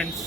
Friends,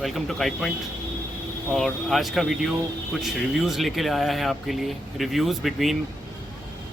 welcome to kite point. और आज का वीडियो कुछ रिव्यूज़ लेके आया है आपके लिए। रिव्यूज़ बिटवीन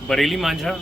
बरेली मांझा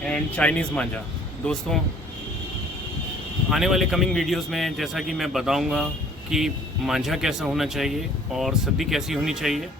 एंड चाइनीज़ मांझा। दोस्तों, आने वाले कमिंग वीडियोस में जैसा कि मैं बताऊंगा कि मांझा कैसा होना चाहिए और सद्दी कैसी होनी चाहिए,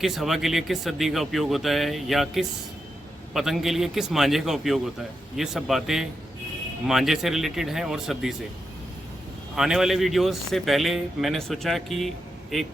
किस हवा के लिए किस सद्दी का उपयोग होता है या किस पतंग के लिए किस मांझे का उपयोग होता है, ये सब बातें मांझे से रिलेटेड हैं और सद्दी से। आने वाले वीडियोस से पहले मैंने सोचा कि एक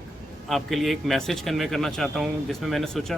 आपके लिए एक मैसेज कन्वे करना चाहता हूँ, जिसमें मैंने सोचा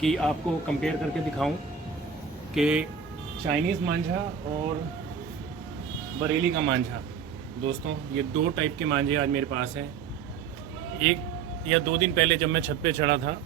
कि आपको कंपेयर करके दिखाऊं कि चाइनीज़ मांझा और बरेली का मांझा। दोस्तों, ये दो टाइप के मांझे आज मेरे पास हैं। एक या दो दिन पहले जब मैं छत पे चढ़ा था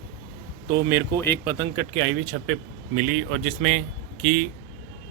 तो मेरे को एक पतंग कट के आई हुई छत पे मिली और जिसमें कि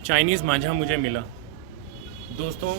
चाइनीज़ मांझा मुझे मिला। दोस्तों,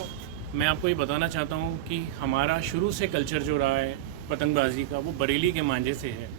मैं आपको ये बताना चाहता हूँ कि हमारा शुरू से कल्चर जो रहा है पतंगबाजी का, वो बरेली के मांझे से है।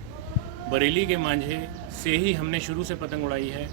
बरेली के मांझे से ही हमने शुरू से पतंग उड़ाई है।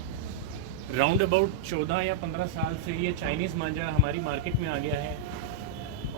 राउंड अबाउट 14 या 15 साल से ये चाइनीज़ मांझा हमारी मार्केट में आ गया है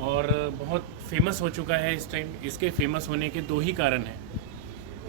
और बहुत फेमस हो चुका है इस टाइम। इसके फेमस होने के दो ही कारण हैं।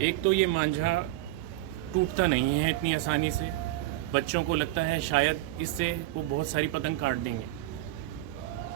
एक तो ये मांझा टूटता नहीं है इतनी आसानी से। बच्चों को लगता है शायद इससे वो बहुत सारी पतंग काट देंगे।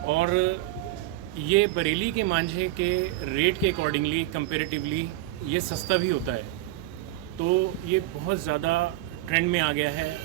और ये बरेली के मांझे के रेट के अकॉर्डिंगली कंपैरेटिवली ये सस्ता भी होता है, तो ये बहुत ज़्यादा ट्रेंड में आ गया है।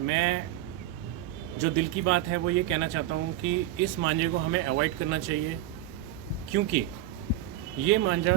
मैं जो दिल की बात है वो ये कहना चाहता हूँ कि इस मांझे को हमें अवॉइड करना चाहिए, क्योंकि ये मांझा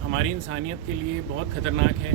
हमारी इंसानियत के लिए बहुत ख़तरनाक है,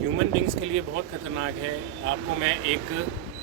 ह्यूमन बींग्स के लिए बहुत ख़तरनाक है। आपको मैं एक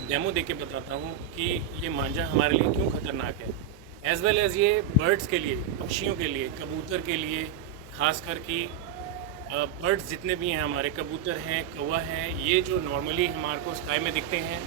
डेमो देके बताता हूँ कि ये मांझा हमारे लिए क्यों ख़तरनाक है, एज़ वेल एज़ ये बर्ड्स के लिए, पक्षियों के लिए, कबूतर के लिए, ख़ासकर कि बर्ड्स जितने भी हैं हमारे, कबूतर हैं, कौवा है, ये जो नॉर्मली हमारे को स्काई में दिखते हैं,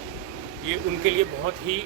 ये उनके लिए बहुत ही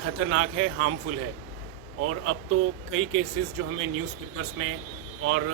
ख़तरनाक है, हार्मफुल है। और अब तो कई केसेस जो हमें न्यूज़पेपर्स में और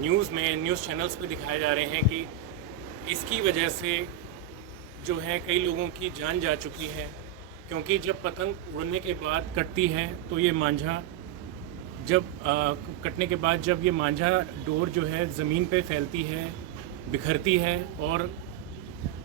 न्यूज़ चैनल्स पे दिखाए जा रहे हैं कि इसकी वजह से जो है कई लोगों की जान जा चुकी है। क्योंकि जब पतंग उड़ने के बाद कटती है तो ये मांझा जब कटने के बाद जब ये मांझा डोर जो है ज़मीन पे फैलती है, बिखरती है और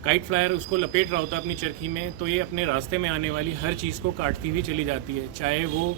काइट फ्लायर उसको लपेट रहा होता है अपनी चरखी में, तो ये अपने रास्ते में आने वाली हर चीज़ को काटती हुई चली जाती है। चाहे वो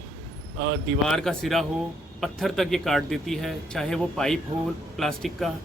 दीवार का सिरा हो, पत्थर तक ये काट देती है, चाहे वो पाइप हो प्लास्टिक का,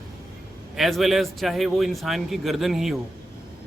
एज़ वेल एज़ चाहे वो इंसान की गर्दन ही हो।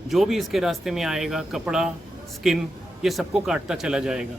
जो भी इसके रास्ते में आएगा, कपड़ा, स्किन, ये सबको काटता चला जाएगा।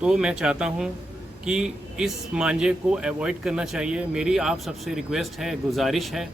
तो मैं चाहता हूँ कि इस मांझे को अवॉइड करना चाहिए। मेरी आप सबसे रिक्वेस्ट है, गुजारिश है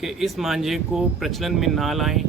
कि इस मांझे को प्रचलन में ना लाएं।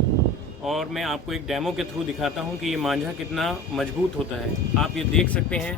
और मैं आपको एक डेमो के थ्रू दिखाता हूँ कि ये मांझा कितना मजबूत होता है। आप ये देख सकते हैं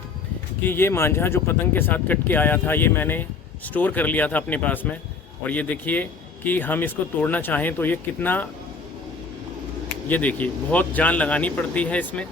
कि ये मांझा जो पतंग के साथ कट के आया था, ये मैंने स्टोर कर लिया था अपने पास में। और ये देखिए कि हम इसको तोड़ना चाहें तो ये कितना, ये देखिए बहुत जान लगानी पड़ती है इसमें,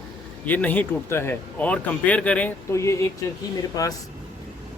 ये नहीं टूटता है। और कंपेयर करें तो ये एक चरखी मेरे पास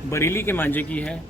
बरेली के मांझे की है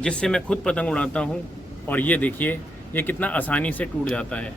जिससे मैं खुद पतंग उड़ाता हूँ, और ये देखिए ये कितना आसानी से टूट जाता है।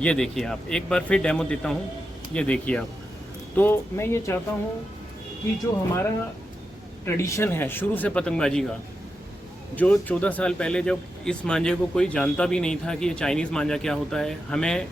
ये देखिए, आप एक बार फिर डेमो देता हूँ, ये देखिए आप। तो मैं ये चाहता हूँ कि जो हमारा ट्रेडिशन है शुरू से पतंगबाजी का, जो 14 साल पहले जब इस मांझे को कोई जानता भी नहीं था कि ये चाइनीज़ मांझा क्या होता है, हमें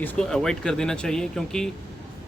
इसको अवॉइड कर देना चाहिए। क्योंकि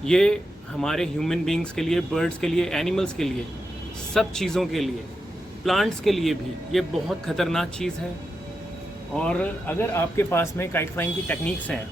ये हमारे ह्यूमन बींग्स के लिए, बर्ड्स के लिए, एनिमल्स के लिए, सब चीज़ों के लिए, प्लांट्स के लिए भी ये बहुत ख़तरनाक चीज़ है। और अगर आपके पास में काइट फ्लाइंग की टेक्निक्स हैं,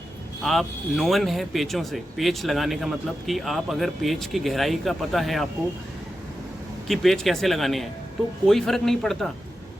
आप नोन है पेचों से, पेच लगाने का मतलब कि आप अगर पेच की गहराई का पता है आपको कि पेच कैसे लगाने हैं, तो कोई फ़र्क नहीं पड़ता।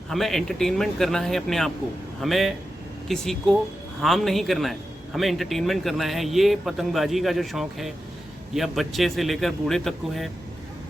हमें एंटरटेनमेंट करना है अपने आप को, हमें किसी को हार्म नहीं करना है, हमें एंटरटेनमेंट करना है। ये पतंगबाजी का जो शौक़ है, या बच्चे से लेकर बूढ़े तक को है,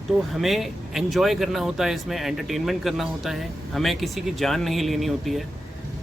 तो हमें एंजॉय करना होता है, इसमें एंटरटेनमेंट करना होता है, हमें किसी की जान नहीं लेनी होती है।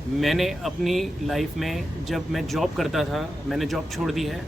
मैंने अपनी लाइफ में, जब मैं जॉब करता था, मैंने जॉब छोड़ दी है,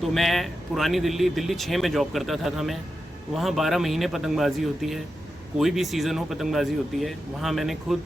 तो मैं पुरानी दिल्ली 6 में जॉब करता था मैं। वहाँ 12 महीने पतंगबाजी होती है, कोई भी सीज़न हो पतंगबाजी होती है। वहाँ मैंने खुद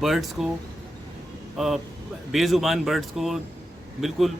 बर्ड्स को, बेज़ुबान बर्ड्स को बिल्कुल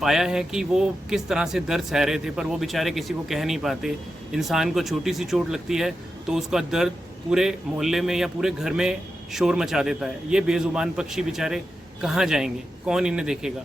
पाया है कि वो किस तरह से दर्द सह रहे थे, पर वो बेचारे किसी को कह नहीं पाते। इंसान को छोटी सी चोट लगती है तो उसका दर्द पूरे मोहल्ले में या पूरे घर में शोर मचा देता है। ये बेज़ुबान पक्षी बेचारे कहाँ जाएंगे, कौन इन्हें देखेगा।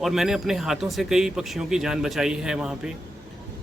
और मैंने अपने हाथों से कई पक्षियों की जान बचाई है वहाँ पे।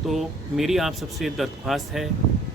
तो मेरी आप सबसे दरख्वास्त है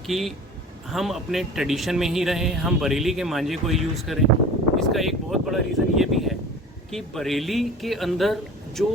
कि हम अपने ट्रेडिशन में ही रहें, हम बरेली के मांझे को ही यूज़ करें। इसका एक बहुत बड़ा रीज़न ये भी है कि बरेली के अंदर जो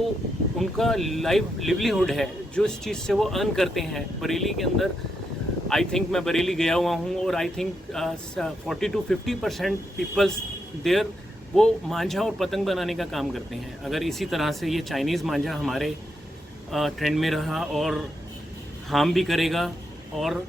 उनका लिवलीहुड है, जो इस चीज़ से वो अर्न करते हैं, बरेली के अंदर आई थिंक, मैं बरेली गया हुआ हूँ और I think 40 to 50% peoples there वो मांझा और पतंग बनाने का काम करते हैं। अगर इसी तरह से ये चाइनीज़ मांझा हमारे ट्रेंड में रहा और हार्म भी करेगा और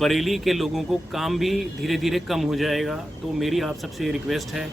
बरेली के लोगों को काम भी धीरे धीरे कम हो जाएगा। तो मेरी आप सबसे ये रिक्वेस्ट है,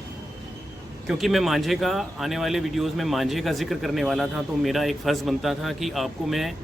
क्योंकि मैं मांझे का आने वाले वीडियोस में मांझे का जिक्र करने वाला था, तो मेरा एक फ़र्ज़ बनता था कि आपको मैं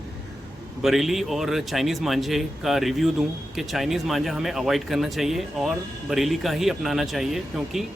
बरेली और चाइनीज़ मांझे का रिव्यू दूं कि चाइनीज़ मांझा हमें अवॉइड करना चाहिए और बरेली का ही अपनाना चाहिए, क्योंकि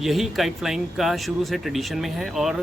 यही काइट फ्लाइंग का शुरू से ट्रेडिशन में है। और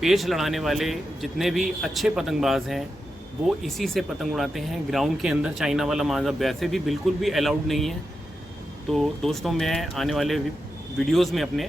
पेच लड़ाने वाले जितने भी अच्छे पतंगबाज हैं वो इसी से पतंग उड़ाते हैं। ग्राउंड के अंदर चाइना वाला मांझा वैसे भी बिल्कुल भी अलाउड नहीं है। तो दोस्तों, मैं आने वाले वीडियोज़ में अपने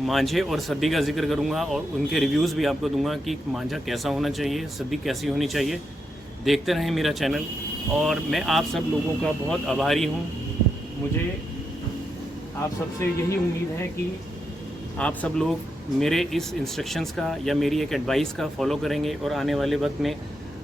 मांझे और सद्दी का जिक्र करूंगा और उनके रिव्यूज़ भी आपको दूंगा कि मांझा कैसा होना चाहिए, सद्दी कैसी होनी चाहिए। देखते रहें मेरा चैनल, और मैं आप सब लोगों का बहुत आभारी हूं। मुझे आप सबसे यही उम्मीद है कि आप सब लोग मेरे इस इंस्ट्रक्शंस का या मेरी एक एडवाइस का फॉलो करेंगे और आने वाले वक्त में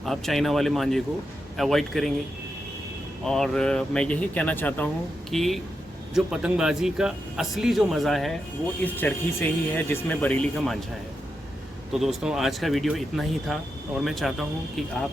आप चाइना वाले मांझे को अवॉइड करेंगे। और मैं यही कहना चाहता हूं कि जो पतंगबाजी का असली जो मज़ा है वो इस चरखी से ही है जिसमें बरेली का मांझा है। तो दोस्तों, आज का वीडियो इतना ही था और मैं चाहता हूं कि आप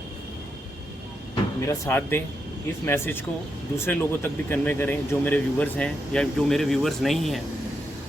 मेरा साथ दें, इस मैसेज को दूसरे लोगों तक भी कन्वे करें जो मेरे व्यूवर्स हैं या जो मेरे व्यूवर्स नहीं हैं।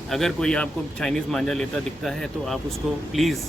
अगर कोई आपको चाइनीज़ मांझा लेता दिखता है तो आप उसको प्लीज़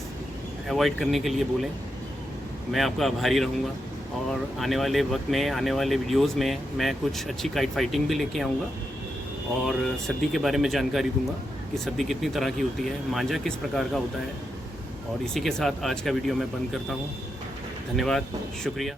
अवॉइड करने के लिए बोलें। मैं आपका आभारी रहूँगा और आने वाले वक्त में, आने वाले वीडियोज़ में मैं कुछ अच्छी काइट फाइटिंग भी लेके आऊँगा और सद्दी के बारे में जानकारी दूंगा कि सद्दी कितनी तरह की होती है, मांझा किस प्रकार का होता है। और इसी के साथ आज का वीडियो मैं बंद करता हूँ। धन्यवाद, शुक्रिया।